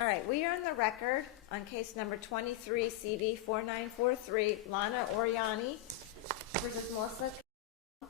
All right, we are on the record on case number 23 CV 4943, Lana Oriani versus Melissa Jade.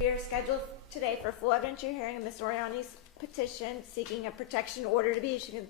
We are scheduled today for full evidentiary hearing of Ms. Oriani's petition seeking a protection order to be issued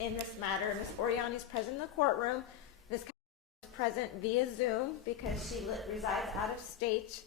in this matter. Ms. Oriani is present in the courtroom. Ms. is present via Zoom because she resides out of state.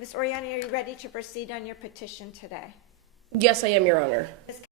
Ms. Oriani, are you ready to proceed on your petition today? Yes, I am, Your Honor. Ms.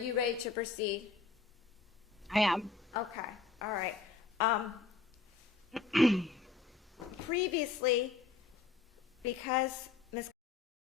Are you ready to proceed? I am. Okay, all right. Previously, because Ms.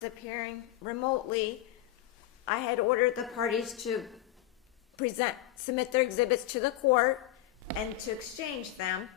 is appearing remotely, I had ordered the parties to submit their exhibits to the court and to exchange them.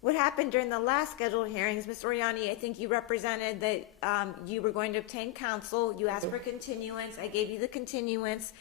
What happened during the last scheduled hearings, Ms. Oriani, I think you represented that you were going to obtain counsel. You asked for continuance. I gave you the continuance.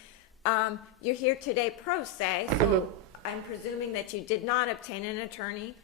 You're here today pro se, so I'm presuming that you did not obtain an attorney,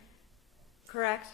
correct?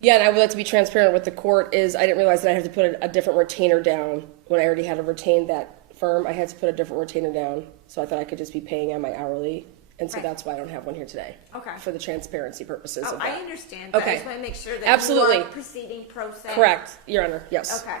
Yeah, and I would like to be transparent with the court is I didn't realize that I had to put a different retainer down when I already had to retain that firm. I had to put a different retainer down, so I thought I could just be paying on my hourly, and so that's why I don't have one here today. Okay. For the transparency purposes of I that. understand, but Okay. I just want to make sure that Absolutely. you are proceeding pro se. Correct, Your Honor, yes. Okay.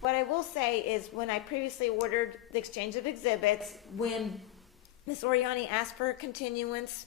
What I will say is when I previously ordered the exchange of exhibits, when Ms. Oriani asked for a continuance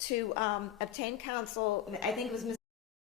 to obtain counsel, I think it was Ms.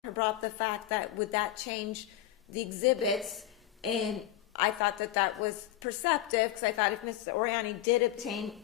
who brought up the fact that would that change the exhibits, and I thought that that was perceptive because I thought if Ms. Oriani did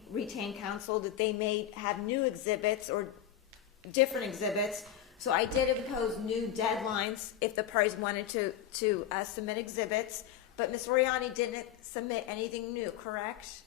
retain counsel that they may have new exhibits or different exhibits. So I did impose new deadlines if the parties wanted to submit exhibits. But Ms. Oriani didn't submit anything new, correct?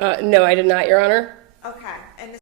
No, I did not, Your Honor. Okay. And Ms.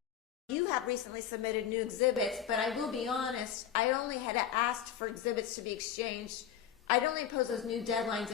you have recently submitted new exhibits, but I will be honest, I only had asked for exhibits to be exchanged. I'd only impose those new deadlines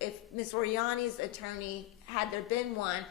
if Ms. Oriani's attorney, had there been one,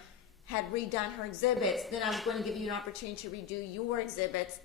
had redone her exhibits, then I was going to give you an opportunity to redo your exhibits.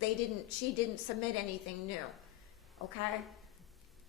She didn't submit anything new. Okay?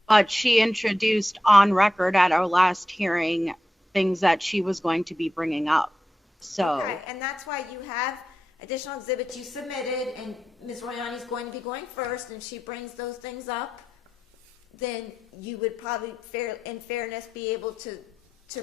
But she introduced on record at our last hearing things that she was going to be bringing up. So. Okay, and that's why you have additional exhibits you submitted, and Ms. Oriani's going to be going first, and she brings those things up, then you would probably, in fairness, be able to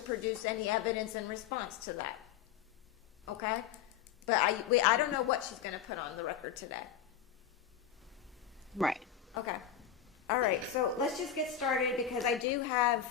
produce any evidence in response to that. Okay? But I don't know what she's going to put on the record today. Right. Okay. All right, so let's just get started because I do have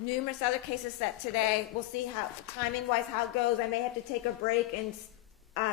numerous other cases set today. We'll see how, timing-wise, how it goes. I may have to take a break and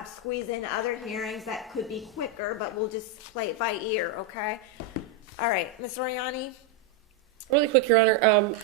squeeze in other hearings that could be quicker, but we'll just play it by ear, okay? All right, Ms. Oriani? Really quick, Your Honor,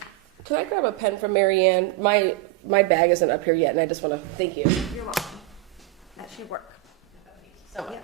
can I grab a pen from Mary Ann? My bag isn't up here yet, and I just want to thank you. You're welcome. That should work. Thank you so much. Yep.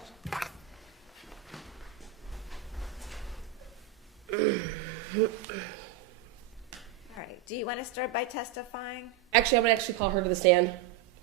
All right, do you want to start by testifying? Actually, I'm going to call her to the stand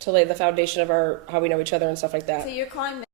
to lay the foundation of how we know each other and stuff like that. So you're calling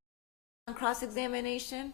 on cross-examination?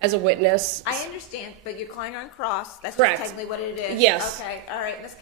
As a witness. I understand, but you're calling her on cross. That's Correct. just technically what it is. Yes. Okay, all right, Ms.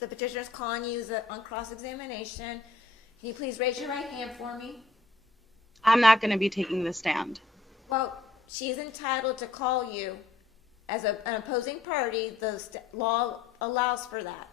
The petitioner's calling you on cross-examination. Can you please raise your right hand for me? I'm not going to be taking the stand. Well, she's entitled to call you as an opposing party. The law allows for that.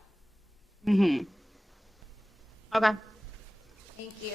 Mm-hmm. Okay. Thank you.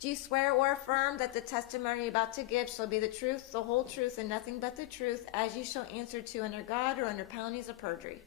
Do you swear or affirm that the testimony you're about to give shall be the truth, the whole truth, and nothing but the truth, as you shall answer to under God or under penalties of perjury?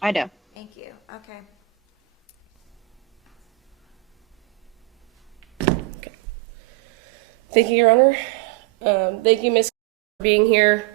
I do. Thank you. Okay. Okay. Thank you, Your Honor. Thank you, Ms. for being here.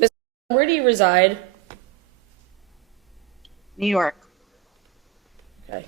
Ms. Where do you reside? New York. Okay.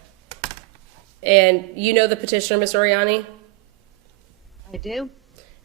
And you know the petitioner, Ms. Oriani? I do.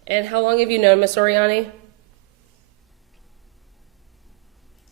And how long have you known Ms. Oriani?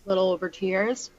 A little over 2 years.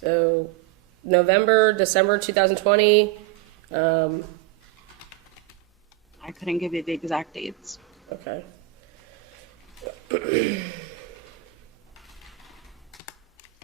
So, November, December 2020. I couldn't give you the exact dates. Okay.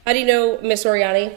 How do you know Ms. Oriani?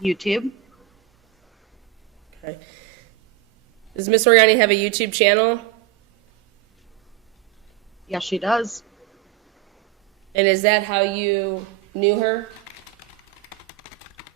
YouTube. Okay. Does Miss Oriani have a YouTube channel? Yes, she does. And is that how you knew her?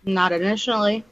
Not initially.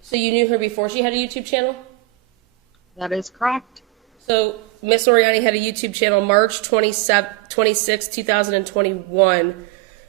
So you knew her before she had a YouTube channel? That is correct. So Miss Oriani had a YouTube channel March 26, 2021.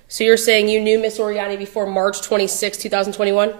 So you're saying you knew Miss Oriani before March 26, 2021?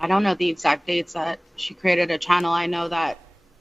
I don't know the exact dates that she created a channel. I know that.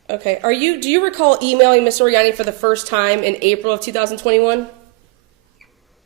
Okay. Do you recall emailing Miss Oriani for the first time in April of 2021?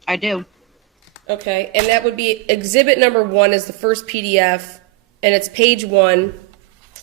I do. Okay. And that would be exhibit number 1 is the first PDF, and it's page 1.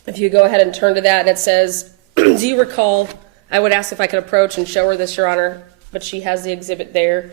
If you go ahead and turn to that, and it says, do you recall, I would ask if I could approach and show her this, Your Honor, but she has the exhibit there.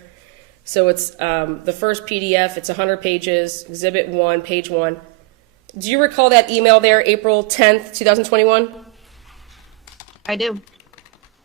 So it's the first PDF, it's 100 pages, exhibit 1, page 1. Do you recall that email there, April 10th, 2021? I do.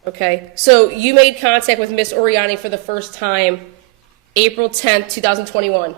Okay, so you made contact with Miss Oriani for the first time April 10th, 2021.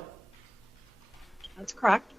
That's correct.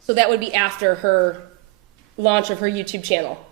So that would be after her launch of her YouTube channel.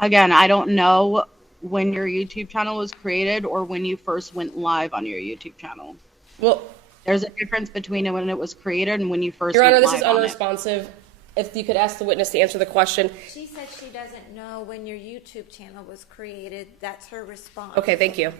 Again, I don't know when your YouTube channel was created or when you first went live on your YouTube channel. Well, There's a difference between when it was created and when you first Your Honor, went this live is on it. unresponsive. If you could ask the witness to answer the question. She said she doesn't know when your YouTube channel was created. That's her response. Okay, thank you.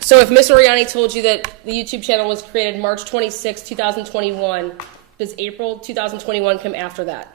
So if Miss Oriani told you that the YouTube channel was created March 26, 2021, does April 2021 come after that?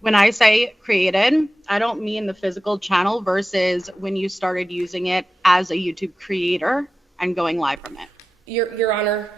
When I say created, I don't mean the physical channel versus when you started using it as a YouTube creator and going live from it. Your Honor,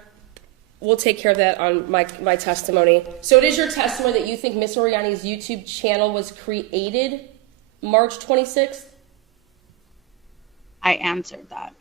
we'll take care of that on my testimony. So it is your testimony that you think Miss Oriani's YouTube channel was created March 26th? I answered that.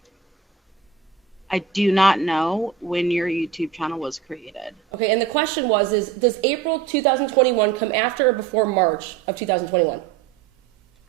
I do not know when your YouTube channel was created. Okay, and the question was, does April 2021 come after or before March of 2021?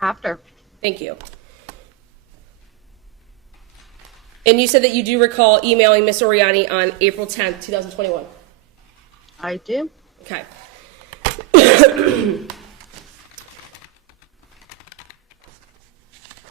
After. Thank you. And you said that you do recall emailing Miss Oriani on April 10th, 2021? I do. Okay.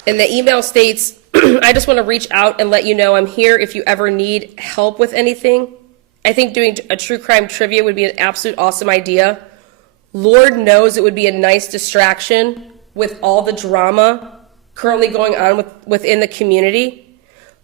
And the email states, I just want to reach out and let you know I'm here if you ever need help with anything. I think doing a true crime trivia would be an absolute awesome idea. Lord knows it would be a nice distraction with all the drama currently going on within the community.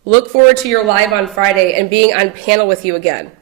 Look forward to your live on Friday and being on panel with you again.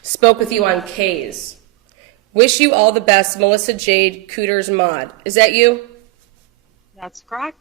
Spoke with you on K's. Wish you all the best, Melissa Jade, Cooters Mod. Is that you? That's correct.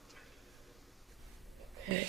Okay.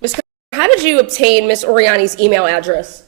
Ms. How did you obtain Miss Oriani's email address?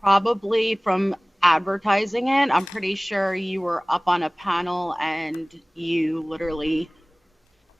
Probably from advertising it. I'm pretty sure you were up on a panel and you literally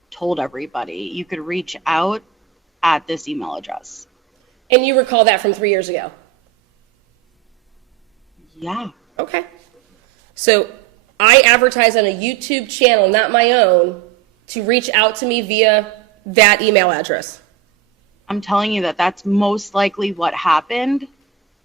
told everybody you could reach out at this email address. And you recall that from 3 years ago? Yeah. Okay. So I advertise on a YouTube channel, not my own, to reach out to me via that email address. I'm telling you that that's most likely what happened.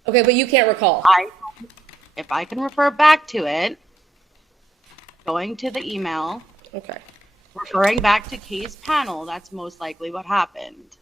Okay, but you can't recall. If I can refer back to it, going to the email, Okay. referring back to Kay's panel, that's most likely what happened.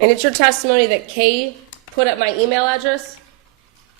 And it's your testimony that Kay put up my email address?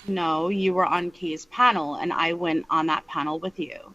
No, you were on Kay's panel and I went on that panel with you.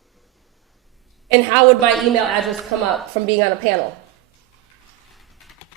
And how would my email address come up from being on a panel?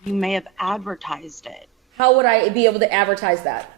You may have advertised it, How would I be able to advertise that?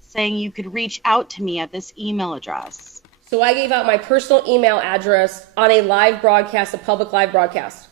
saying you could reach out to me at this email address. So I gave out my personal email address on a live broadcast, a public live broadcast.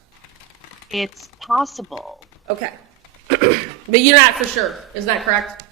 It's possible. Okay. But you're not for sure, isn't that correct?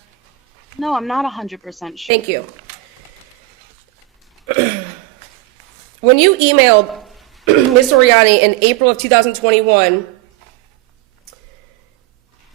No, I'm not 100% sure. Thank you. When you emailed Miss Oriani in April of 2021,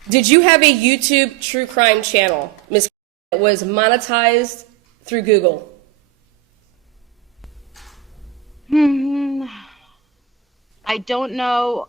did you have a YouTube true crime channel, Miss, that was monetized through Google? I don't know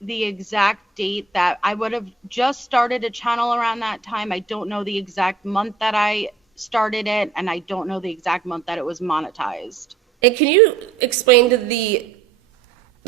the exact date that I would have just started a channel around that time. I don't know the exact month that I started it, and I don't know the exact month that it was monetized. And can you explain to the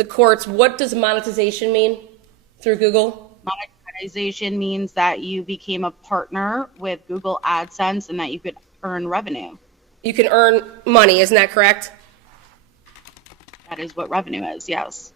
courts, what does monetization mean through Google? Monetization means that you became a partner with Google AdSense and that you could earn revenue. You can earn money, isn't that correct? That is what revenue is, yes.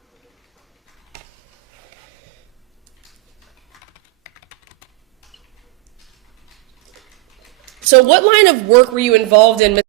So what line of work were you involved in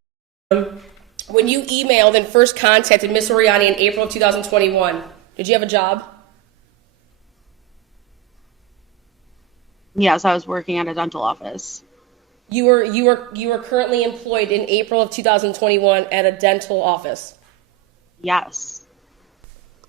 when you emailed and first contacted Miss Oriani in April of 2021? Did you have a job? Yes, I was working at a dental office. You were currently employed in April of 2021 at a dental office. Yes.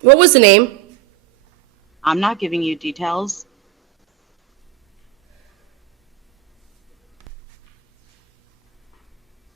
What was the name? I'm not giving you details.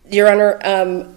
Your Honor,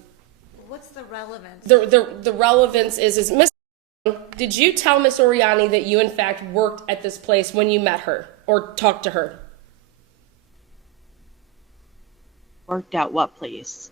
What's the relevance? the relevance is Miss, did you tell Miss Oriani that you in fact worked at this place when you met her or talked to her? Worked at what place?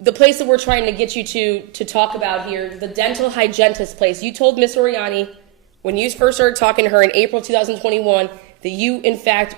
The place that we're trying to get you to talk about here, the dental hygienist place. You told Miss Oriani when you first started talking to her in April 2021 that you in fact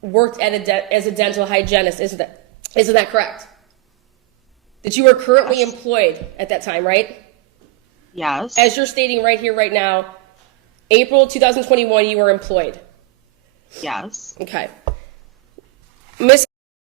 worked at as a dental hygienist. Isn't that correct? That you were currently employed at that time, right? Yes. As you're stating right here, right now, April 2021, you were employed. Yes. Okay. Miss,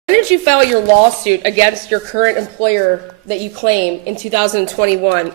when did you file your lawsuit against your current employer that you claim in 2021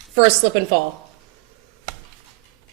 for a slip and fall?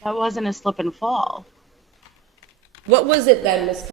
That wasn't a slip and fall. What was it then, Miss?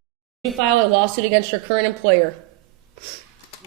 Did you file a lawsuit against your current employer?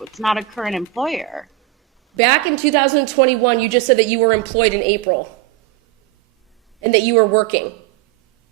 It's not a current employer. Back in 2021, you just said that you were employed in April and that you were working.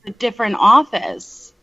A different office.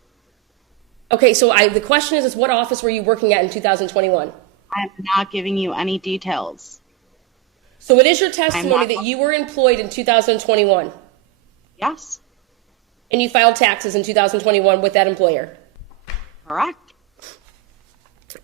Okay, so the question is what office were you working at in 2021? I'm not giving you any details. So it is your testimony that you were employed in 2021 Yes. and you filed taxes in 2021 with that employer. Correct.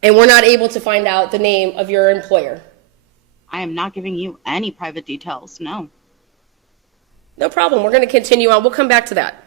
And we're not able to find out the name of your employer. I am not giving you any private details. No. No problem. We're going to continue on. We'll come back to that.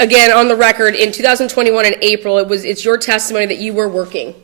Again, on the record, in 2021 in April, it's your testimony that you were working.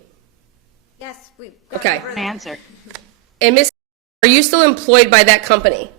Yes, we got Okay. over An that. answer. And Miss, are you still employed by that company?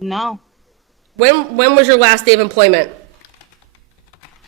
No. When was your last day of employment?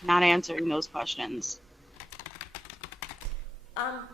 Not answering those questions.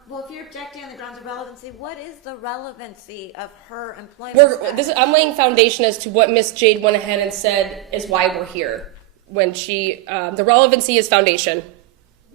Well, if you're objecting on the grounds of relevancy, what is the relevancy of her employment status? I'm laying foundation as to what Miss Jade went ahead and said is why we're here. When the relevancy is foundation.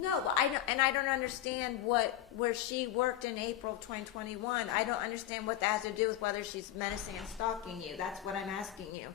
No, but I don't understand where she worked in April of 2021. I don't understand what that has to do with whether she's menacing and stalking you. That's what I'm asking you.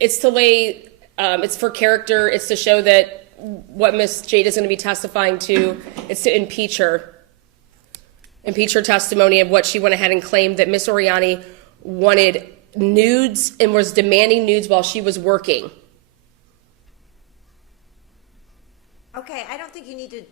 It's to lay, it's for character. It's to show that what Miss Jade is going to be testifying to. It's to impeach her testimony of what she went ahead and claimed that Miss Oriani wanted nudes and was demanding nudes while she was working. Okay, I don't think you need to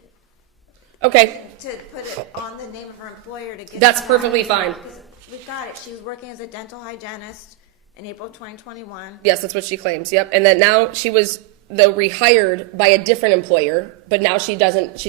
Okay, put it on the name of her employer to get. that's that. perfectly fine. Because we've got it. She was working as a dental hygienist in April of 2021. Yes, that's what she claims. Yep. And then now she was though rehired by a different employer, but now she's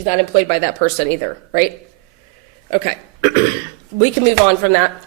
not employed by that person either, right? Okay. We can move on from that.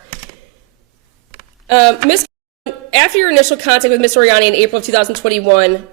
After your initial contact with Miss Oriani in April of 2021,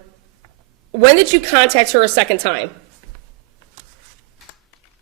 when did you contact her a second time?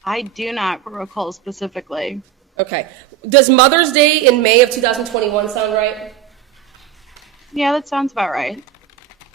I do not recall specifically. Okay. Does Mother's Day in May of 2021 sound right? Yeah, that sounds about right.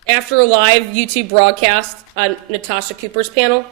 After a live YouTube broadcast on Natasha Cooper's panel?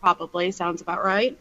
Probably sounds about right.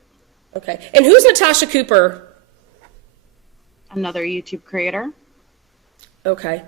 Okay. And who's Natasha Cooper? Another YouTube creator. Okay.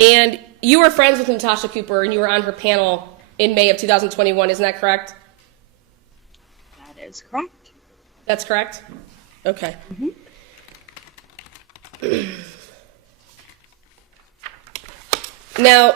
And you were friends with Natasha Cooper, and you were on her panel in May of 2021, isn't that correct? That is correct. That's correct? Okay. Now,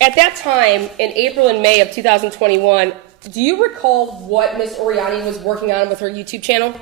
at that time, in April and May of 2021, do you recall what Ms. Oriani was working on with her YouTube channel?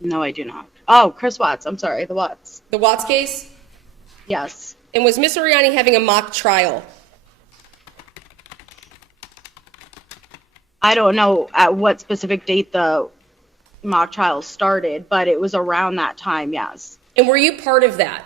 No, I do not. Oh, Chris Watts. I'm sorry, the Watts. The Watts case? Yes. And was Ms. Oriani having a mock trial? I don't know at what specific date the mock trial started, but it was around that time, yes. And were you part of that?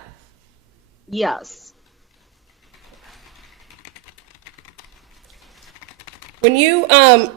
Yes. When you, how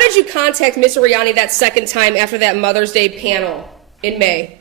did you contact Ms. Oriani that second time after that Mother's Day panel in May?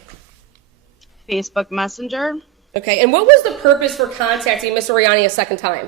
Facebook Messenger. Okay, and what was the purpose for contacting Ms. Oriani a second time?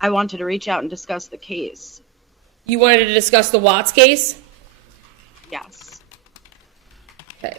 I wanted to reach out and discuss the case. You wanted to discuss the Watts case? Yes. Okay.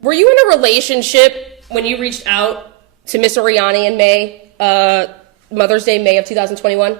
Were you in a relationship when you reached out to Ms. Oriani in May, Mother's Day, May of 2021?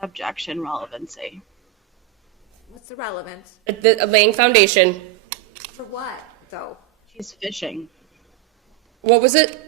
Objection, relevancy. What's the relevance? Laying foundation. For what, though? She's fishing. What was it?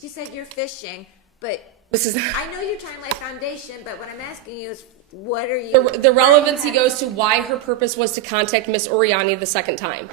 She said you're fishing, but This is I know you're trying to lay foundation, but what I'm asking you is, what are you... the relevancy goes to why her purpose was to contact Ms. Oriani the second time.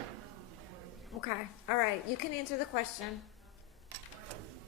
Okay, all right, you can answer the question.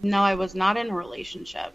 No, I was not in a relationship.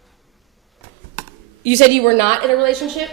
You said you were not in a relationship?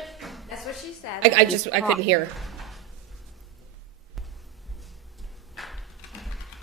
That's what she said. I couldn't hear.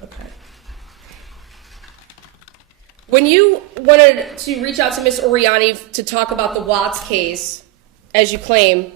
Okay. When you wanted to reach out to Ms. Oriani to talk about the Watts case, as you claim,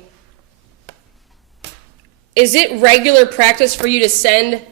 is it regular practice for you to send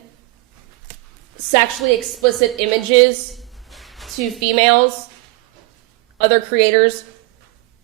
sexually explicit images to females, other creators,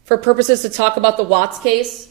for purposes to talk about the Watts case?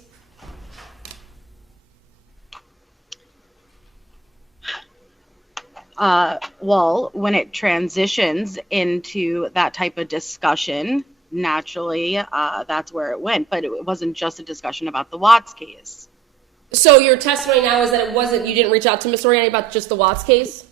Well, when it transitions into that type of discussion, naturally, that's where it went. But it wasn't just a discussion about the Watts case. So your testimony now is that you didn't reach out to Ms. Oriani about just the Watts case?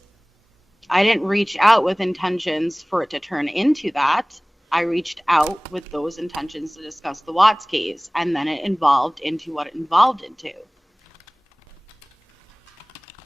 I didn't reach out with intentions for it to turn into that. I reached out with those intentions to discuss the Watts case, and then it evolved into what it evolved into.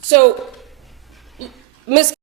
So, Ms.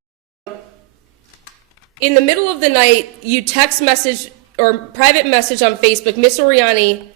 in the middle of the night, you text message or private message on Facebook Ms. Oriani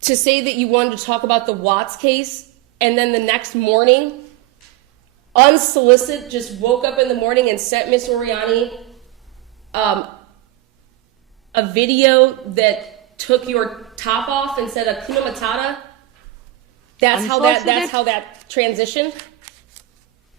to say that you wanted to talk about the Watts case, and then the next morning, Unsolicited just woke up in the morning and sent Ms. Oriani a video that took your top off and said Hakuna Matata. That's how that transitioned.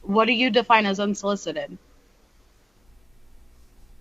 What do you define as unsolicited?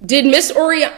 Did Miss Oriani,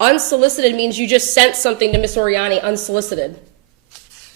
unsolicited means you just sent something to Miss Oriani unsolicited.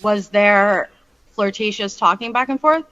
Was there flirtatious talking back and forth?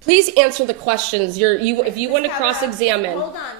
Please answer the questions. If you want to cross-examine. Hold on.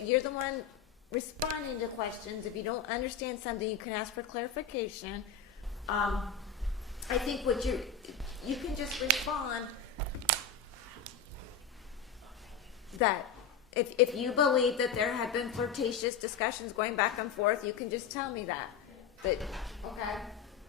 You're the one responding to questions. If you don't understand something, you can ask for clarification. I think you can just respond that if you believe that there have been flirtatious discussions going back and forth, you can just tell me that. But, okay.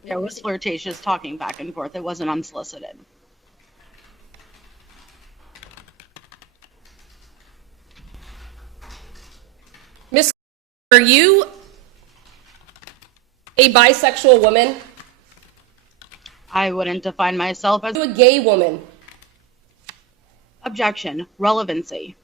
There was flirtatious talking back and forth. It wasn't unsolicited. Miss, are you a bisexual woman? I wouldn't define myself as Are you a gay woman? objection, relevancy.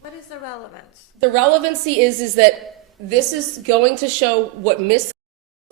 What is the relevance? The relevancy is that this is going to show what Miss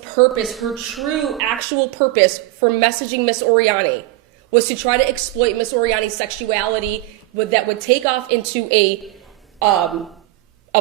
purpose, her true actual purpose for messaging Miss Oriani was to try to exploit Miss Oriani's sexuality that would take off into a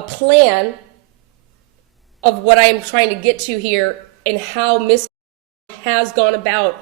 plan of what I am trying to get to here and how Miss has gone about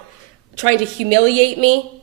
trying to humiliate me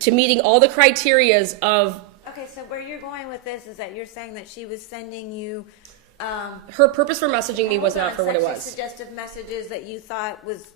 to meeting all the criterias of. Okay, so where you're going with this is that you're saying that she was sending you Her purpose for messaging me was not for what it sexually was. suggestive messages that you thought was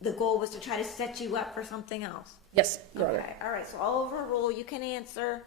the goal was to try to set you up for something else. Yes, Your Honor. Okay, all right. So I'll overrule. You can answer.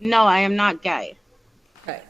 No, I am not gay. Okay.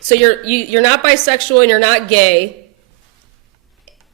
So you're not bisexual and you're not gay.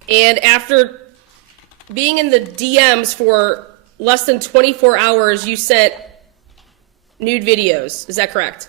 And after being in the DMs for less than 24 hours, you sent nude videos. Is that correct?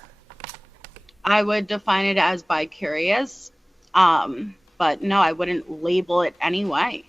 I would define it as bi-curious, but no, I wouldn't label it anyway.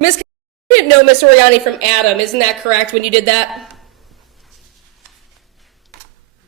Miss, you didn't know Miss Oriani from Adam, isn't that correct when you did that?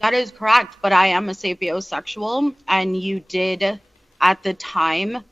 That is correct, but I am a sapiosexual, and you did, at the time,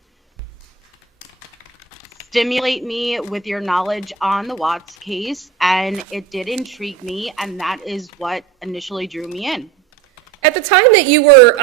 stimulate me with your knowledge on the Watts case, and it did intrigue me, and that is what initially drew me in. At the time that you were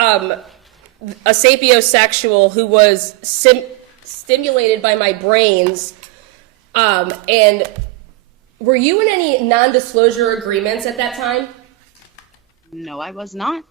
a sapiosexual who was stimulated by my brains, and were you in any non-disclosure agreements at that time? No, I was not.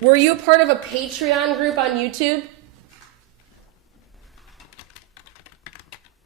Were you a part of a Patreon group on YouTube?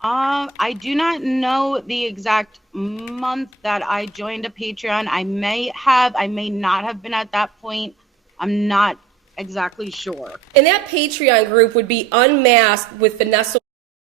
I do not know the exact month that I joined a Patreon. I may have, I may not have been at that point. I'm not exactly sure. And that Patreon group would be Unmasked with Vanessa.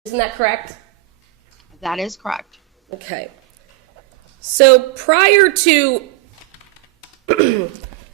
Isn't that correct? That is correct. Okay. So prior to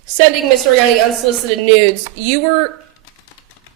sending Miss Oriani unsolicited nudes, you were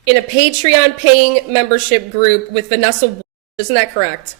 in a Patreon paying membership group with Vanessa. Isn't that correct?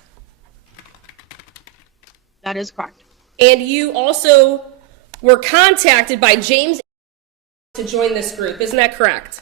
That is correct. And you also were contacted by James to join this group. Isn't that correct?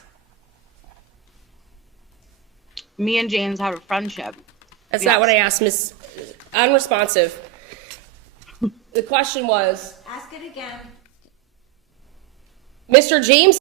Me and James have a friendship. That's Yes. not what I asked, Miss. Unresponsive. The question was, Ask it again. Mr. James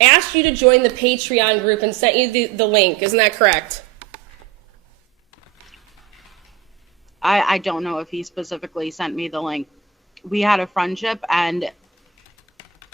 asked you to join the Patreon group and sent you the link. Isn't that correct? I don't know if he specifically sent me the link. We had a friendship, and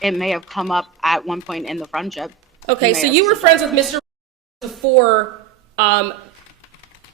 it may have come up at one point in the friendship. Okay, so you were friends with Mr. before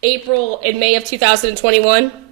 April and May of 2021?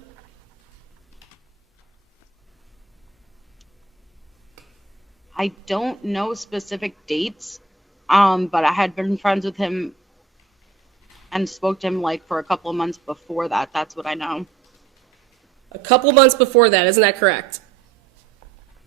I don't know specific dates, but I had been friends with him and spoke to him like for a couple of months before that. That's what I know. A couple months before that, isn't that correct?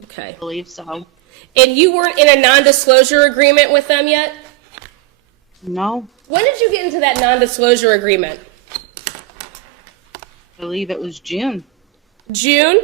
Okay. I believe so. And you weren't in a non-disclosure agreement with them yet? No, When did you get into that non-disclosure agreement? I believe it was June. June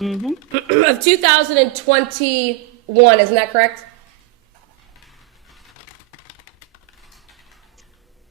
Mm-hmm. of 2021, isn't that correct?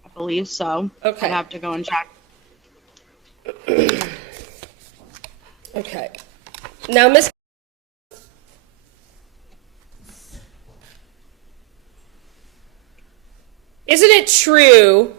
I believe so. Okay. I'd have to go and check. Okay. Now, Miss, isn't it true?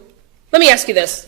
Let me ask you this.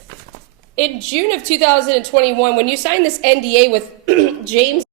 In June of 2021, when you signed this NDA with James,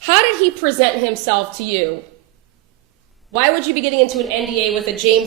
how did he present himself to you? Why would you be getting into an NDA with a James?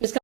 Ms.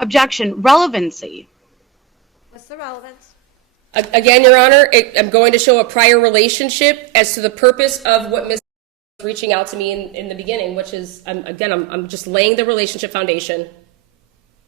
Objection. Relevancy. What's the relevance? Again, Your Honor, I'm going to show a prior relationship as to the purpose of what Ms. was reaching out to me in the beginning, which is, I'm just laying the relationship foundation.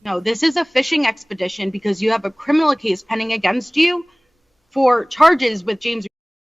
No, this is a fishing expedition because you have a criminal case pending against you for charges with James,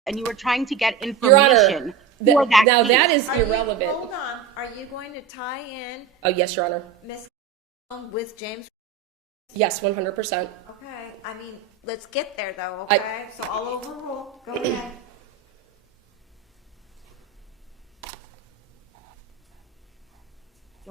and you were trying to get Your information Honor, for that now case. that is Are you- irrelevant. hold on. Are you going to tie in Oh, yes, Your Honor. Miss with James? Yes, 100%. Okay. I mean, let's get there though. I- Okay. So I'll overrule. Go ahead.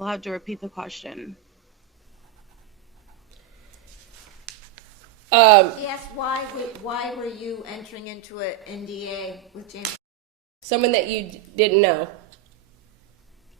have to repeat the question. She asked why were you entering into an NDA with James? Someone that you didn't know.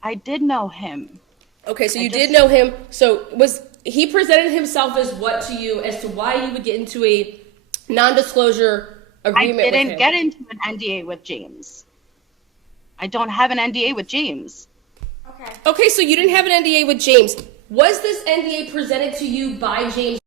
I did know him. Okay, so you did know him. So was he presented himself as what to you as to why you would get into a non-disclosure agreement with him? I didn't get into an NDA with James. I don't have an NDA with James. Okay. Okay, so you didn't have an NDA with James. Was this NDA presented to you by James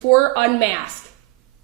for Unmasked?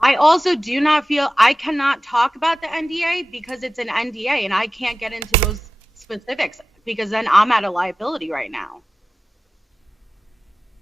I also do not feel I cannot talk about the NDA because it's an NDA and I can't get into those specifics because then I'm at a liability right now.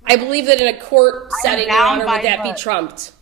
I believe that in a court setting, Your Honor, would that be trumped?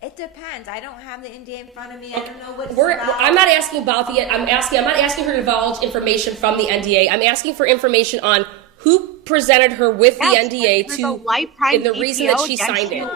It depends. I don't have the NDA in front of me. I don't know what it's I'm not asking about the. I'm not asking her to divulge information from the NDA. I'm asking for information on who presented her with the NDA and the reason that she signed it.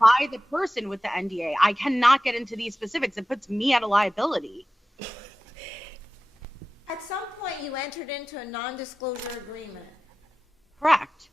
By the person with the NDA. I cannot get into these specifics. It puts me at a liability. At some point, you entered into a non-disclosure agreement. Correct.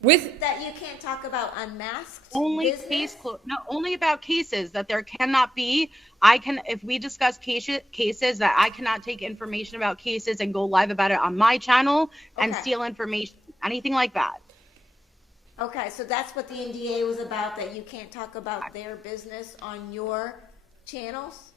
With that you can't talk about unmasked only business? only about cases that there cannot be. I can, if we discuss cases that I cannot take information about cases and go live about it on my channel and steal information, anything like that. Okay, so that's what the NDA was about, that you can't talk about their business on your channels?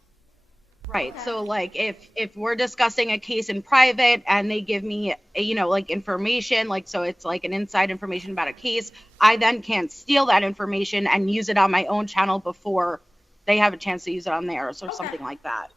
Right. Okay. So like if we're discussing a case in private and they give me, like information, like, so it's like an inside information about a case, I then can't steal that information and use it on my own channel before they have a chance to use it on theirs or something like that.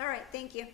All right. Thank you.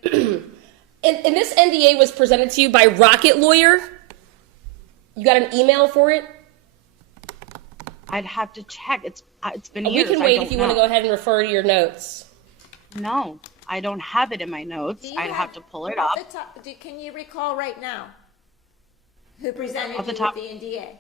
and this NDA was presented to you by Rocket Lawyer? You got an email for it? I'd have to check. It's been years. We can wait if you want to go ahead and refer to your notes. No, I don't have it in my notes. I'd have to pull it up. Can you recall right now who presented you with the NDA?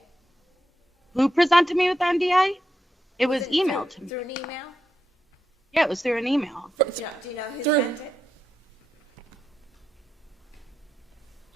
Who presented me with the NDA? It was emailed to me. Through an email? Yeah, it was through an email. Do you know who sent it?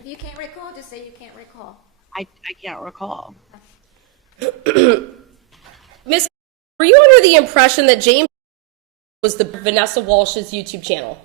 If you can't recall, just say you can't recall. I can't recall. Miss, were you under the impression that James was the Vanessa Walsh's YouTube channel?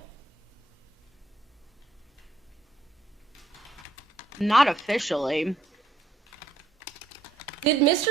Not officially. Did Mr.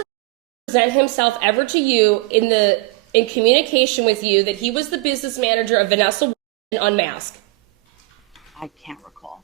present himself ever to you in communication with you that he was the business manager of Vanessa Walsh and Unmasked? I can't recall.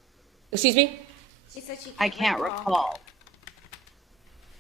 Excuse me? She said she can't I can't recall.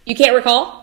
You can't recall?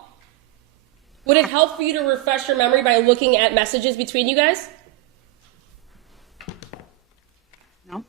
Would it help for you to refresh your memory by looking at messages between you guys? No.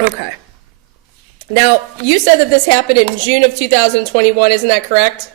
Okay. Now, you said that this happened in June of 2021, isn't that correct?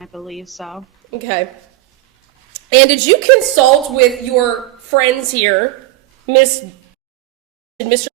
I believe so. Okay. And did you consult with your friends here, Miss and Mr.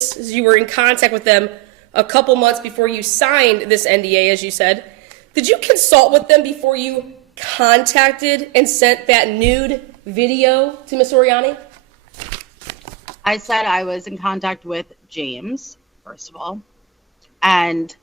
as you were in contact with them a couple months before you signed this NDA, as you said? Did you consult with them before you contacted and sent that nude video to Miss Oriani? I said I was in contact with James, first of all. And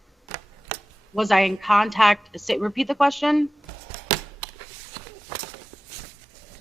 was I in contact? Repeat the question.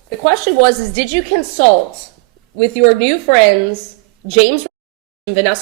The question was, did you consult with your new friends, James and Vanessa,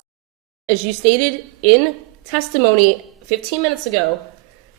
as you stated in testimony 15 minutes ago,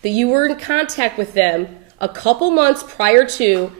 that you were in contact with them a couple months prior to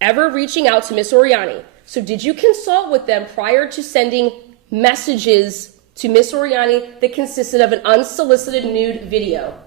ever reaching out to Miss Oriani? So did you consult with them prior to sending messages to Miss Oriani that consisted of an unsolicited nude video?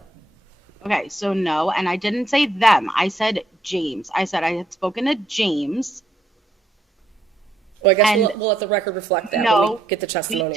Okay, so no, and I didn't say them. I said James. I said I had spoken to James. Well, I guess we'll let the record reflect that when we get the testimony.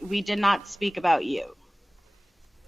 We did not speak about you.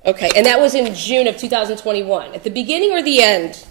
Okay, and that was in June of 2021. At the beginning or the end?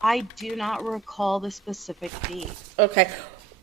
I do not recall the specific date. Okay.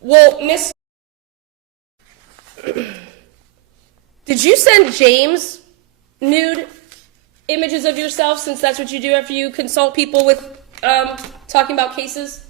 Well, Miss, did you send James nude images of yourself, since that's what you do after you consult people with talking about cases?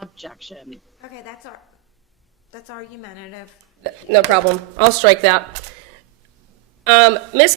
Objection. Okay, that's argumentative. No problem. I'll strike that. Miss,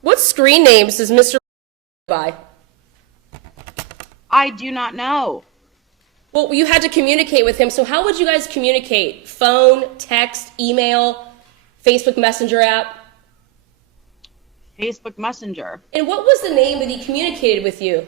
what screen names does Mr. by? I do not know. Well, you had to communicate with him, so how would you guys communicate? Phone, text, email, Facebook Messenger app? Facebook Messenger. And what was the name that he communicated with you?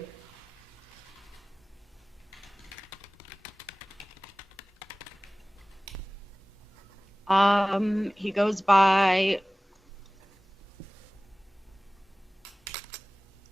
He goes by.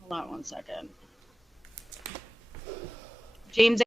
Hold on one second. James.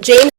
James.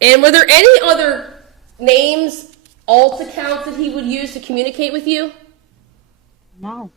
And were there any other names, alt accounts that he would use to communicate with you? No.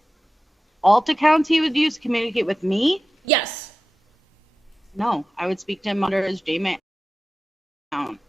Alt accounts he would use to communicate with me? Yes. No. I would speak to him under his Gmail account.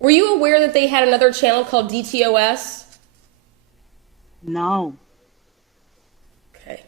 Were you aware that they had another channel called DTOS? No. Okay.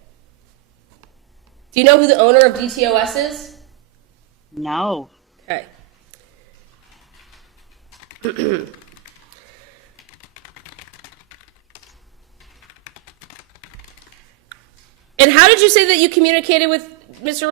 Do you know who the owner of DTOS is? No. Okay. And how did you say that you communicated with Mr.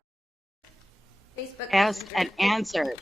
Facebook Asked Messenger. and answered.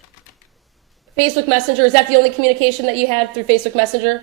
Facebook Messenger? Is that the only communication that you had through Facebook Messenger?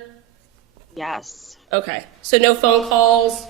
Yes. Okay. So no phone calls?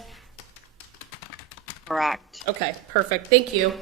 Correct. Okay, perfect. Thank you.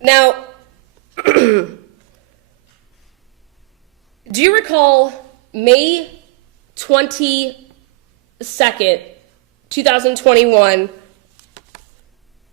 Now, do you recall May 22nd, 2021?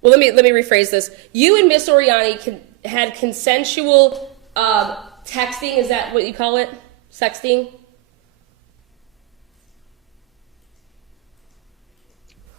Well, let me rephrase this. You and Miss Oriani had consensual texting. Is that what you call it? Sexting?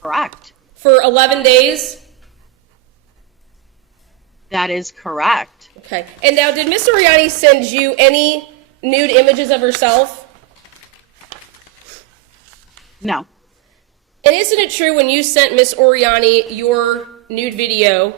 Correct. For 11 days? That is correct. Okay. And now, did Miss Oriani send you any nude images of herself? No. And isn't it true when you sent Miss Oriani your nude video,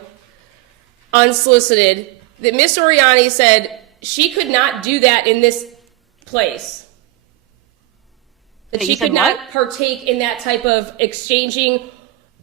unsolicited, that Miss Oriani said she could not do that in this place? That Wait, she you said could not what? partake in that type of exchanging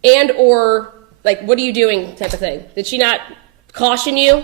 and or, like, what are you doing type of thing? Did she not caution you?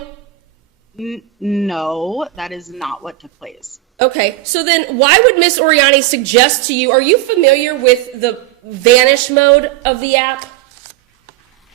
No, that is not what took place. Okay, so then why would Miss Oriani suggest to you, are you familiar with the Vanish mode of the app?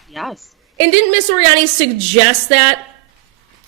Yes. And didn't Miss Oriani suggest that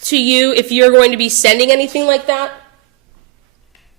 to you if you're going to be sending anything like that?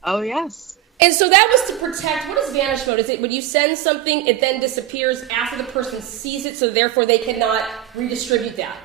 Oh, yes. And so that was to protect, what is Vanish mode? Is it when you send something, it then disappears after the person sees it, so therefore they cannot redistribute that?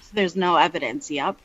So there's no evidence. Yep.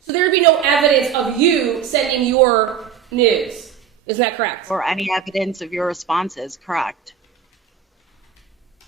So there would be no evidence of you sending your nudes. Isn't that correct? Or any evidence of your responses. Correct.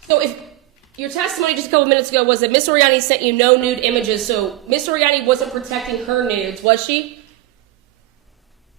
So if your testimony just a couple minutes ago was that Miss Oriani sent you no nude images, so Miss Oriani wasn't protecting her nudes, was she?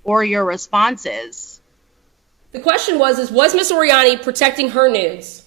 Or your responses. The question was Miss Oriani protecting her nudes?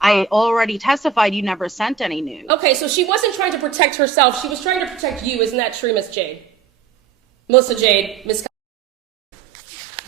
I already testified you never sent any nudes. Okay, so she wasn't trying to protect herself. She was trying to protect you. Isn't that true, Miss Jade? Melissa Jade, Miss.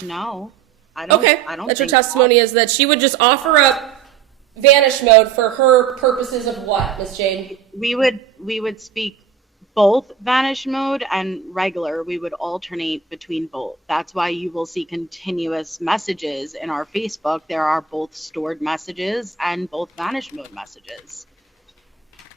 No. I don't. Okay, I don't that's your think testimony is that she would just offer up Vanish mode for her purposes of what, Miss Jade? We would speak both Vanish mode and regular. We would alternate between both. That's why you will see continuous messages in our Facebook. There are both stored messages and both Vanish mode messages.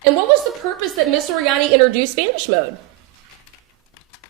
And what was the purpose that Miss Oriani introduced Vanish mode?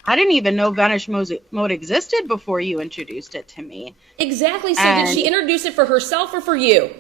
I didn't even know Vanish mode existed before you introduced it to me. Exactly. So did she introduce it for herself or for you?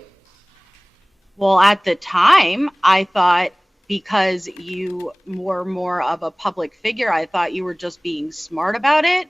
Well, at the time, I thought because you were more of a public figure, I thought you were just being smart about it,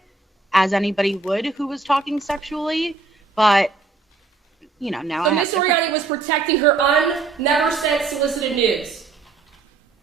as anybody would who was talking sexually. But, you know, now So Miss Oriani was protecting her never sent solicited nudes.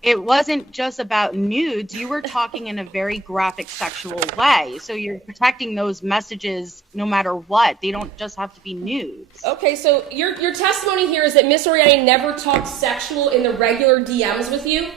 it wasn't just about nudes. You were talking in a very graphic sexual way. So you're protecting those messages no matter what. They don't just have to be nudes. Okay, so your testimony here is that Miss Oriani never talked sexual in the regular DMs with you?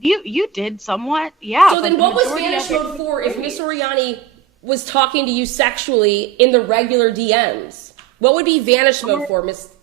You did somewhat, yeah. So then what was Vanish mode for if Miss Oriani was talking to you sexually in the regular DMs? What would be Vanish mode for, Miss?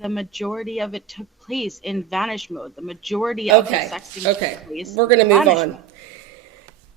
The majority of it took place in Vanish mode. The majority of the sexting took place. We're going to move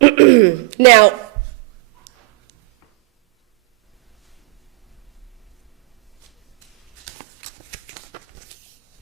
on. Now,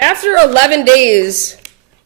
after 11 days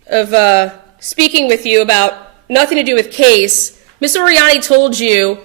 of speaking with you about nothing to do with case, Miss Oriani told you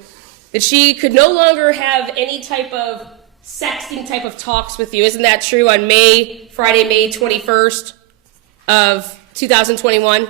that she could no longer have any type of sexting type of talks with you. Isn't that true on Friday, May 21st of 2021?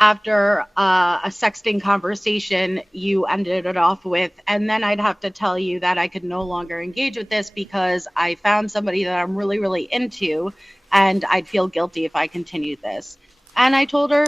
After a sexting conversation you ended it off with, and then I'd have to tell you that I could no longer engage with this because I found somebody that I'm really, really into, and I'd feel guilty if I continued this. And I told her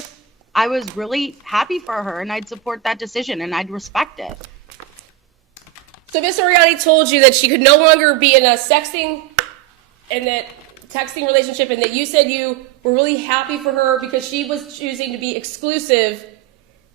I was really happy for her, and I'd support that decision, and I'd respect it. So Miss Oriani told you that she could no longer be in a sexting and that texting relationship, and that you said you were really happy for her because she was choosing to be exclusive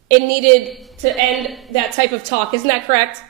and needed to end that type of talk. Isn't that correct?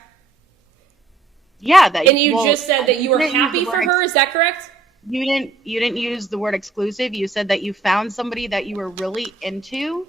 Yeah. And you just said that you were happy for her. Is that correct? You didn't use the word exclusive. You said that you found somebody that you were really into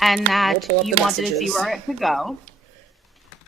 and that you wanted to see where it could go.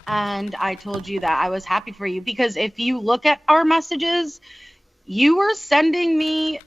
And I told you that I was happy for you because if you look at our messages, you were sending me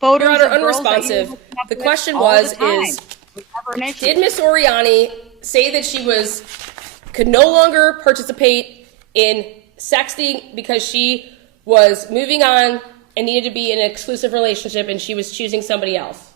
photos Your Honor, of girls unresponsive. The question did Miss Oriani say that she could no longer participate in sexting because she was moving on and needed to be in an exclusive relationship and she was choosing somebody else?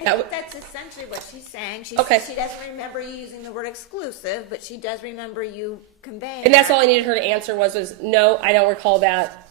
I think that's essentially what she's saying. She says she doesn't remember you using the word exclusive, but she does remember you conveying. And that's all I needed her to answer was no, I don't recall that.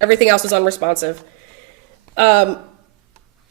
Everything else was unresponsive. Who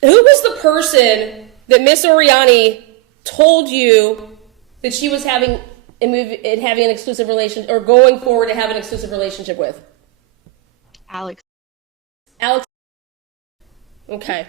was the person that Miss Oriani told you that she was having an exclusive relationship or going forward to have an exclusive relationship with? Alex. Okay.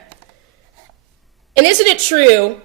And isn't it true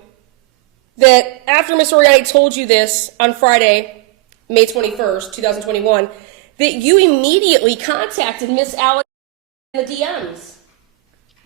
that after Miss Oriani told you this on Friday, May 21st, 2021, that you immediately contacted Miss Alex in the DMs?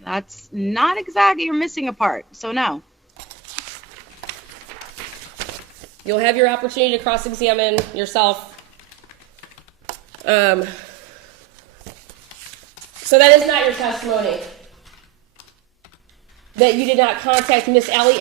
That's not exactly, you're missing a part, so no. You'll have your opportunity to cross-examine yourself. So that is not your testimony? That you did not contact Miss Allie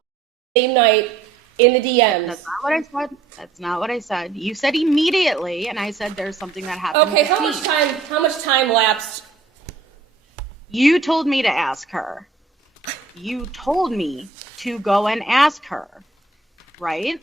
the same night in the DMs? That's not what I said. That's not what I said. You said immediately, and I said there's something that happened. Okay, how much time lapsed? You told me to ask her. You told me to go and ask her, right?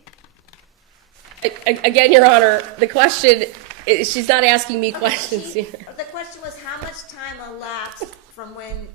Again, Your Honor, the question, she's not asking me questions here. The question was how much time elapsed from when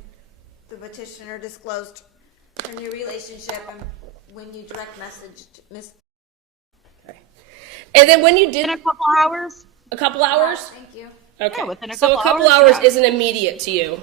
the petitioner disclosed her new relationship and when you direct messaged Miss. Okay. And then when you did... In a couple hours? A couple hours? Thank you. Okay. Yeah, within a couple hours. So a couple hours isn't immediate to you.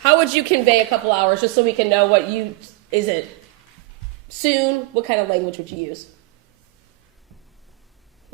How would you convey a couple hours just so we can know what you... Is it soon? What kind of language would you use?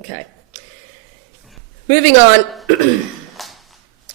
Okay. Moving on.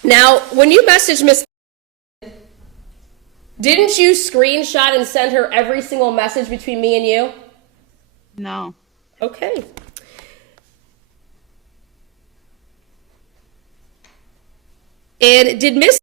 Now, when you messaged Miss... Didn't you screenshot and send her every single message between me and you? No. Okay. And did Miss...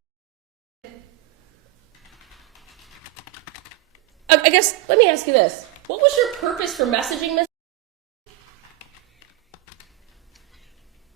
I guess, let me ask you this. What was your purpose for messaging Miss...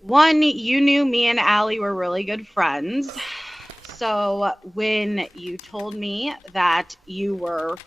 One, you knew me and Allie were really good friends. So when you told me that you were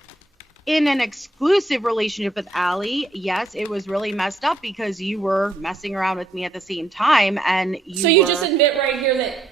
in an exclusive relationship with Allie, yes, it was really messed up because you were messing around with me at the same time, and you. So you just admit right here that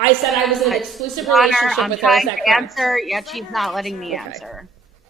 I said I was in an exclusive Honor, relationship I'm with her. Is trying that to correct? answer, yet she's Let her not letting me answer. answer.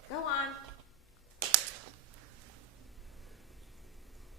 Go on.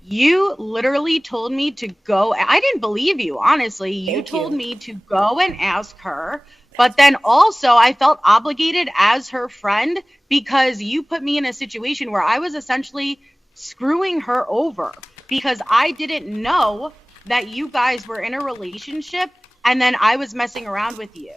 You literally told me to go. I didn't believe you, honestly. You Thank told you. me to go and ask her. But then also, I felt obligated as her friend because you put me in a situation where I was essentially screwing her over because I didn't know that you guys were in a relationship and then I was messing around with you.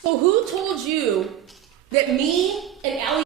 So who told you that me and Allie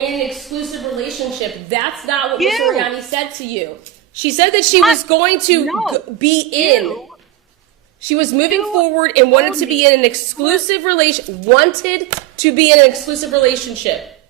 were in an exclusive relationship? That's not what Miss You. Oriani said to you. She said that she was going to No. be in. You. She was moving You forward and wanted told to be me. in an exclusive relation. Wanted to be in an exclusive relationship.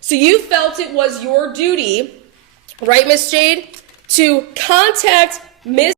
So you felt it was your duty, right, Miss Jade, to contact Miss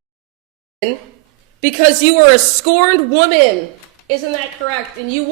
because you were a scorned woman. Isn't that correct? And you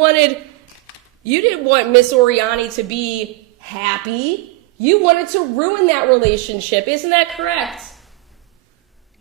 didn't want Miss Oriani to be happy. You wanted to ruin that relationship. Isn't that correct?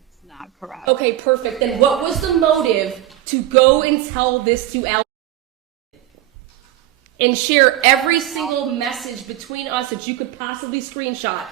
It's not correct. Okay, perfect. Then what was the motive to go and tell this to Allie and share every single message between us that you could possibly screenshot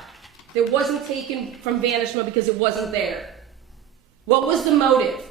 that wasn't taken from Vanish mode because it wasn't there? What was the motive?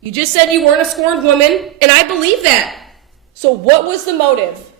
You just said you weren't a scorned woman, and I believe that. So what was the motive?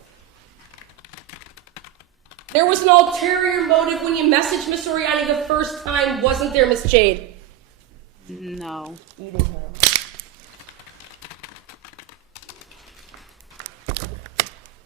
There was an ulterior motive when you messaged Miss Oriani the first time, wasn't there, Miss Jade? No.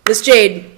Miss Jade.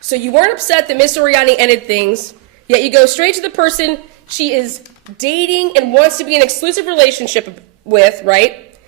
So you weren't upset that Miss Oriani ended things, yet you go straight to the person she is dating and wants to be in an exclusive relationship with, right?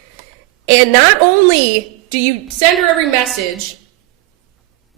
And not only do you send her every message,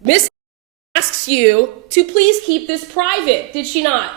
Miss asks you to please keep this private, did she not?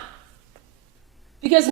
Because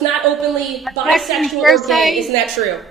not openly bisexual or gay, isn't that true?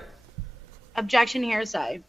Objection, hearsay.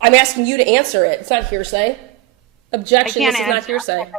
I'm asking you to answer it. It's not hearsay. Objection, this is not hearsay.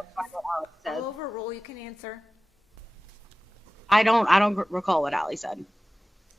I'll overrule, you can answer. I don't recall what Allie said.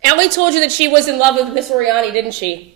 Allie told you that she was in love with Miss Oriani, didn't she?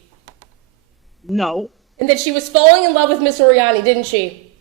No. And that she was falling in love with Miss Oriani, didn't she?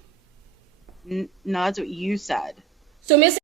No, that's what you said. So Miss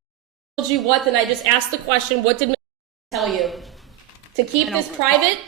told you what? Then I just asked the question, what did Miss tell you? To keep this private?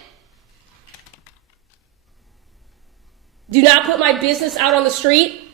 Do not put my business out on the street?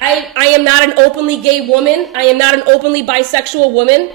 I am not an openly gay woman. I am not an openly bisexual woman.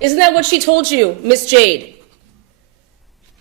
Isn't that what she told you, Miss Jade?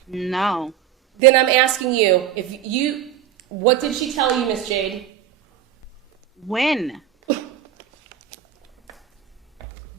No. Then I'm asking you, what did she tell you, Miss Jade? When?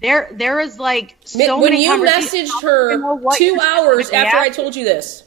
There is like so when many you conversations. messaged her 2 hours after I told you this.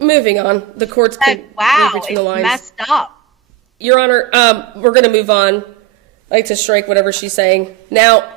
Moving on. The courts can Wow, read between the lines. messed up. Your Honor, we're going to move on. I like to strike whatever she's saying. Now,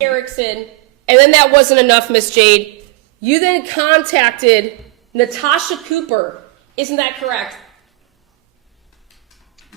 Erickson, and then that wasn't enough, Miss Jade. You then contacted Natasha Cooper. Isn't that correct?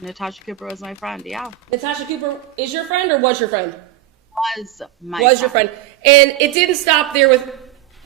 Natasha Cooper was my friend, yeah. Natasha Cooper is your friend or was your friend? Was your friend. And it didn't stop there with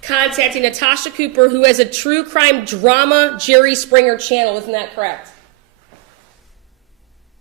contacting Natasha Cooper, who has a true crime drama Jerry Springer channel. Isn't that correct?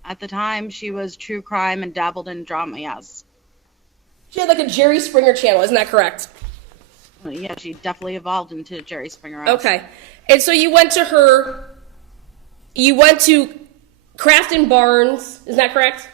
At the time, she was true crime and dabbled in drama, yes. She had like a Jerry Springer channel. Isn't that correct? Well, yeah, she definitely evolved into Jerry Springer. Okay. And so you went to her, you went to Kraft and Barnes. Isn't that correct?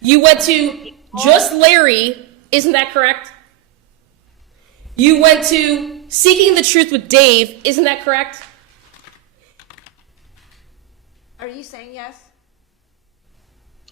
You went to Just Larry. Isn't that correct? You went to Seeking the Truth with Dave. Isn't that correct? Are you saying yes?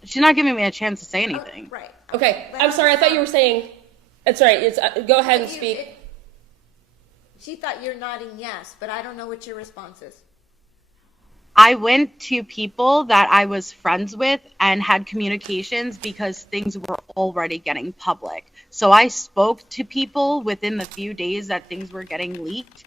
She's not giving me a chance to say anything. Right. Okay. I'm sorry. I thought you were saying. That's right. It's go ahead and speak. She thought you're nodding yes, but I don't know what your response is. I went to people that I was friends with and had communications because things were already getting public. So I spoke to people within the few days that things were getting leaked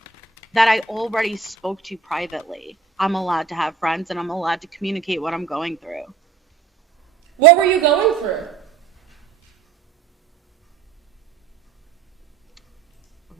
that I already spoke to privately. I'm allowed to have friends and I'm allowed to communicate what I'm going through. What were you going through?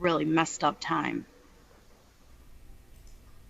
really messed up time.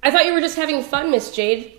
I thought you were just having fun, Miss Jade.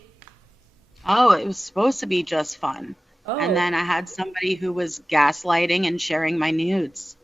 Oh, it was supposed to be just fun. Oh. And then I had somebody who was gaslighting and sharing my nudes.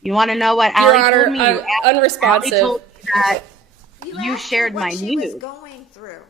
You want to know what Your Allie Honor, told me? unresponsive. Allie told me that you asked her shared what my she was nudes. going through.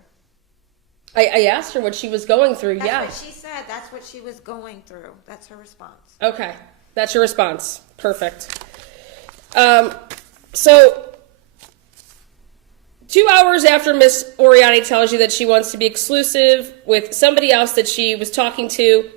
I asked her what she was going through. That's Yeah. what she said. That's what she was going through. That's her response. Okay. That's your response. Perfect. So 2 hours after Miss Oriani tells you that she wants to be exclusive with somebody else that she was talking to,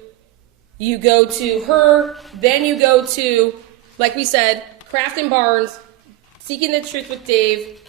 you go to her, then you go to, like we said, Kraft and Barnes, Seeking the Truth with Dave,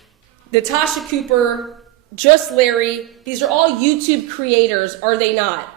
Natasha Cooper, Just Larry. These are all YouTube creators, are they not?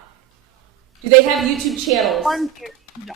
Do they have YouTube channels? Ones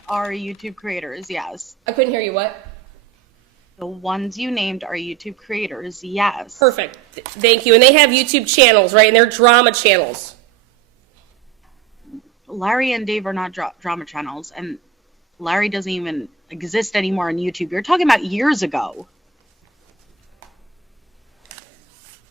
are YouTube creators, yes. I couldn't hear you, what? The ones you named are YouTube creators, yes. Perfect. Thank you. And they have YouTube channels, right? And they're drama channels. Larry and Dave are not drama channels, and Larry doesn't even exist anymore on YouTube. You're talking about years ago.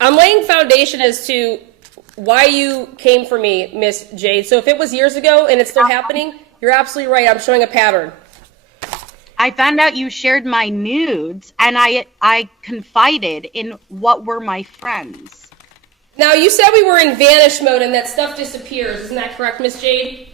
I'm laying foundation as to why you came for me, Miss Jade. So if it was years ago and it's still happening, you're absolutely right. I'm showing a pattern. I found out you shared my nudes, and I confided in what were my friends. Now, you said we were in vanish mode and that stuff disappears. Isn't that correct, Miss Jade?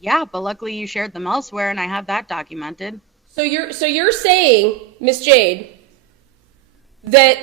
Yeah, but luckily you shared them elsewhere, and I have that documented. So you're saying, Miss Jade, that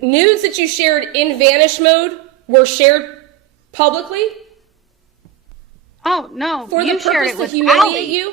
nudes that you shared in vanish mode were shared publicly? Oh, no. For the you shared purpose it to with humiliate Allie. you?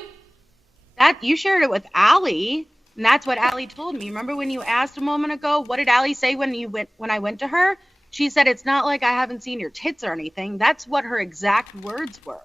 You shared it with Allie, and that's what Allie told me. Remember when you asked a moment ago, what did Allie say when I went to her? She said, it's not like I haven't seen your tits or anything. That's what her exact words were.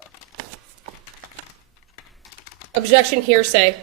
Objection, hearsay.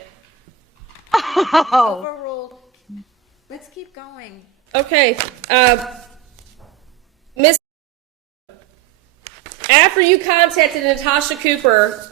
Oh. Overruled. Let's keep going. Okay. Miss, after you contacted Natasha Cooper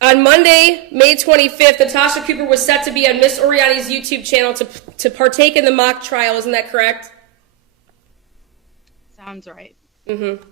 on Monday, May 25th, Natasha Cooper was set to be on Miss Oriani's YouTube channel to partake in the mock trial. Isn't that correct? Sounds right. Mm-hmm.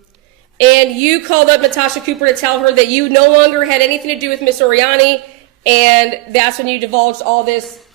And you called up Natasha Cooper to tell her that you no longer had anything to do with Miss Oriani, and that's when you divulged all this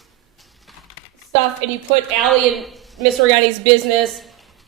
stuff, and you put Allie and Miss Oriani's business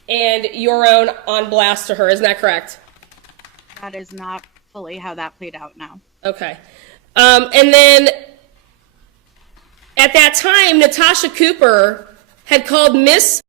and your own on blast to her. Isn't that correct? That is not fully how that played out now. Okay. And then at that time, Natasha Cooper had called Miss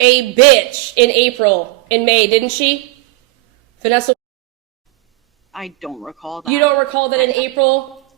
a bitch in May, didn't she? Vanessa? I don't recall that. You don't recall that in April?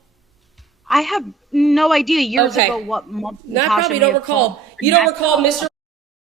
I have no idea years Okay. ago what month. Not Natasha probably, you may don't have recall. called. You don't recall Mr.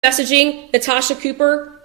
messaging Natasha Cooper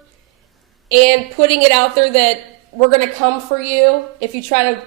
and putting it out there that we're going to come for you if you try to...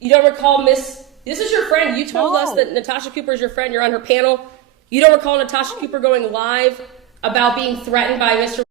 You don't recall this is your friend. You told us that Natasha Cooper is your friend. You're on her panel. You don't recall Natasha Cooper going live about being threatened by Mr.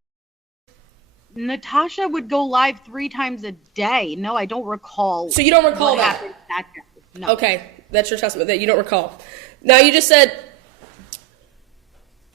Natasha would go live 3 times a day. No, I don't recall. So you don't recall what that? happened that day. No. Okay, that's your testament that you don't recall. Now you just said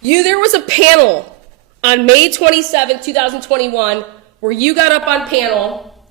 there was a panel on May 27th, 2021 where you got up on panel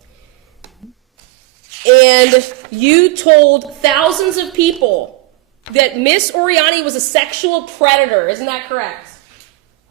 and you told thousands of people that Miss Oriani was a sexual predator. Isn't that correct?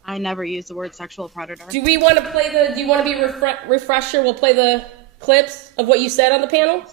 I never used the word sexual predator. Do you want to be a refresher? We'll play the clips of what you said on the panel.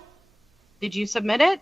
Did you submit it?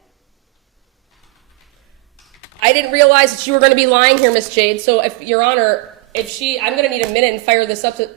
I didn't realize that you were going to be lying here, Miss Jade. So, if Your Honor, I'm going to need a minute and fire this up to...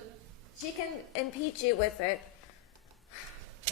She can impeach you with it.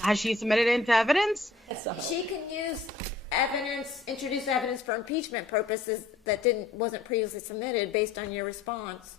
Has she submitted it into evidence? She can use evidence, introduce evidence for impeachment purposes that wasn't previously submitted based on your response.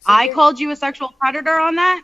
So I called you a sexual predator on that?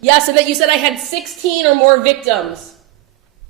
Yes, and that you said I had 16 or more victims.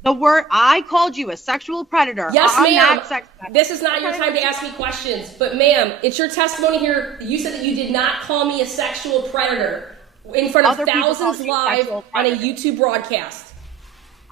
I called you a sexual predator. Yes, on ma'am. that sex. This is not your time to ask me questions. But, ma'am, it's your testimony here. You said that you did not call me a sexual predator in front of Other people thousands called you live sexual on a predator. YouTube broadcast.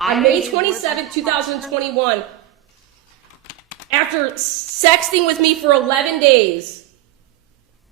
On May 27th, 2021, after sexting with me for 11 days,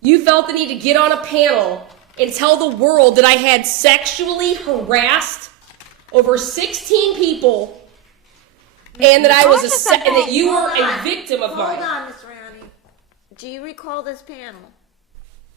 you felt the need to get on a panel and tell the world that I had sexually harassed over 16 people and that I was and that you were a victim of mine. Hold on, Ms. Oriani. Do you recall this panel?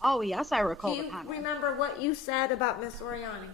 Oh, yes, I recall Do the you panel. remember what you said about Ms. Oriani?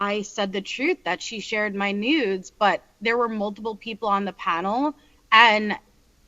I said the truth that she shared my nudes, but there were multiple people on the panel, and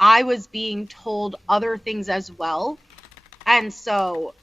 I was being told other things as well. And so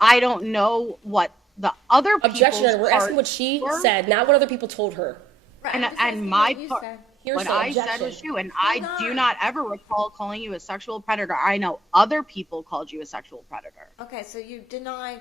I don't know what the other people. Objection, Your Honor. We're asking what she said, not what other people told her. Right, And my part, what Hearsay, I said objection. was true, and Hold I do on. not ever recall calling you a sexual predator. I know other people called you a sexual predator. Okay, so you deny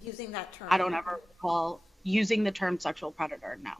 using that term. I don't ever recall using the term sexual predator, no.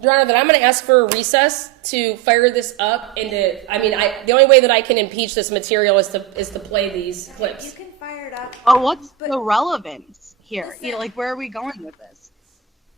Your Honor, then I'm going to ask for a recess to fire this up and to, I mean, the only way that I can impeach this material is to play these You clips. can fire it up. Oh, what's But- the relevance here? Listen. You know, like, where are we going with this?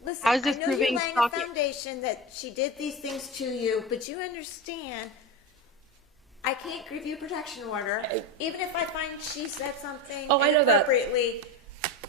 Listen, How is this I know proving you're laying a stalking? foundation that she did these things to you, but you understand I can't give you a protection order. Even if I find she said something Oh, I know that. inappropriately,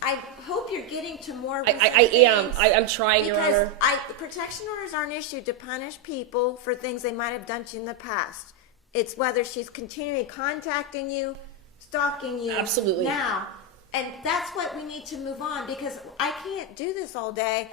I hope you're getting to more recent I am. things, I'm trying, Your because Honor. the protection orders aren't issued to punish people for things they might have done to you in the past. It's whether she's continually contacting you, stalking you. Absolutely. Now. And that's what we need to move on, because I can't do this all day.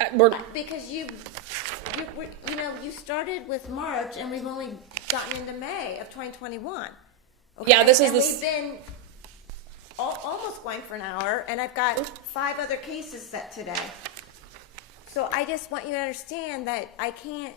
Because you started with March and we've only gotten into May of 2021. Okay? Yeah, this is and this- we've been almost going for an hour, and I've got 5 other cases set today. So I just want you to understand that I can't.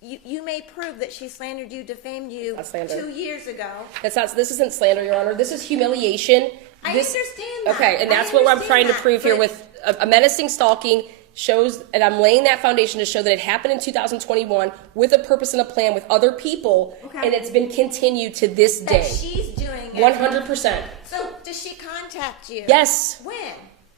You may prove that she slandered you, defamed you Not slander. 2 years ago. This isn't slander, Your Honor. This is humiliation. I understand that. Okay, and I that's what I'm understand trying to that, prove here but- with a menacing stalking shows, and I'm laying that foundation to show that it happened in 2021 with a purpose and a plan with other people, Okay. and it's been continued to this That day. she's doing it. 100%. So does she contact you? Yes. When?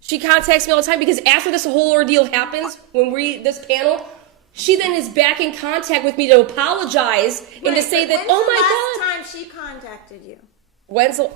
She contacts me all the time because after this whole ordeal happens, this panel, she then is back in contact with me to apologize and to say that, When's oh the my God. last time she contacted you? When's the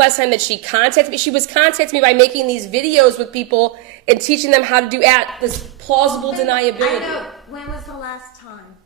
last time that she contacted me? She was contacting me by making these videos with people and teaching them how to do this plausible deniability. I know. When was the last time?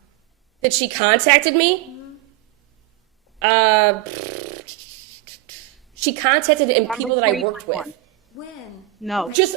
That she contacted me? She contacted people that I worked with. When? No. Just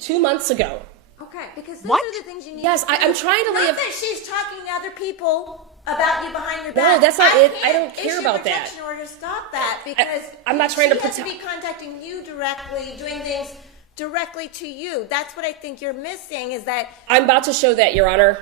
2 months ago. Okay, because those What? are the things you need. Yes, to do. I'm trying to lay Not a- that she's talking to other people about you behind your No, back. that's not it. I can't don't care issue about a that. protection order to stop that, because I'm not trying to she has protect- to be contacting you directly, doing things directly to you. That's what I think you're missing. Is that I'm about to show that, Your Honor.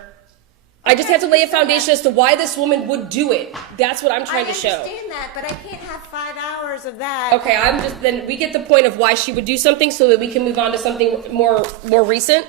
I just Okay, have to lay a you said foundation that. as to why this woman would do it. That's what I'm trying to I show. understand that, but I can't have 5 hours of that. Okay, then we get the point of why she would do something so that we can move on to something more recent.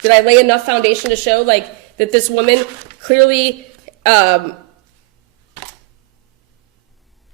Did I lay enough foundation to show that this woman clearly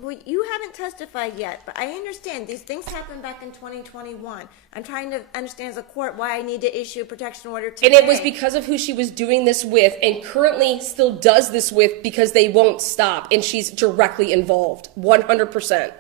Well, you haven't testified yet, but I understand these things happened back in 2021. I'm trying to understand as a court why I need to issue a protection order today. and it was because of who she was doing this with and currently still does this with because they won't stop and she's directly involved 100%.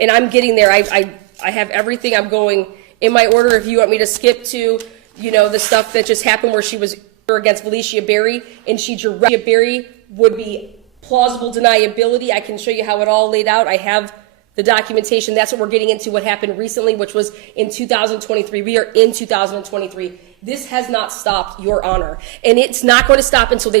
And I'm getting there. I have everything. I'm going in my order. If you want me to skip to, the stuff that just happened where she was against Felicia Berry and Felicia Berry would be plausible deniability. I can show you how it all laid out. I have the documentation. That's what we're getting into, what happened recently, which was in 2023. We are in 2023. This has not stopped, Your Honor. And it's not going to stop until they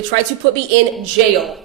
try to put me in jail.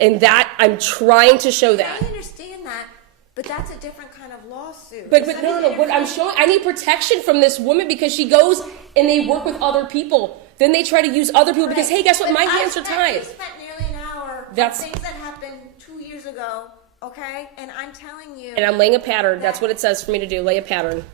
And that, I'm trying to show that. I understand that, but that's a different kind of lawsuit. But no, what I'm showing, I need protection from this woman because she goes and they work with other people. Then they try to use other people because, hey, guess what? My hands are tied. I spent nearly an hour on That's- things that happened 2 years ago, okay? And I'm telling you. And I'm laying a pattern. That's what it says for me to do, lay a pattern.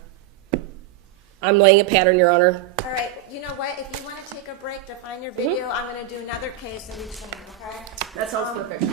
I'm laying a pattern, Your Honor. All right, you know what? If you want to take a break to find your video, I'm going to do another case in between, okay? That sounds perfect.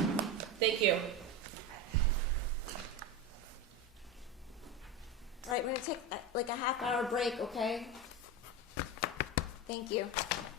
Thank you. All right, we're going to take like a half-hour break, okay? Thank Thank you.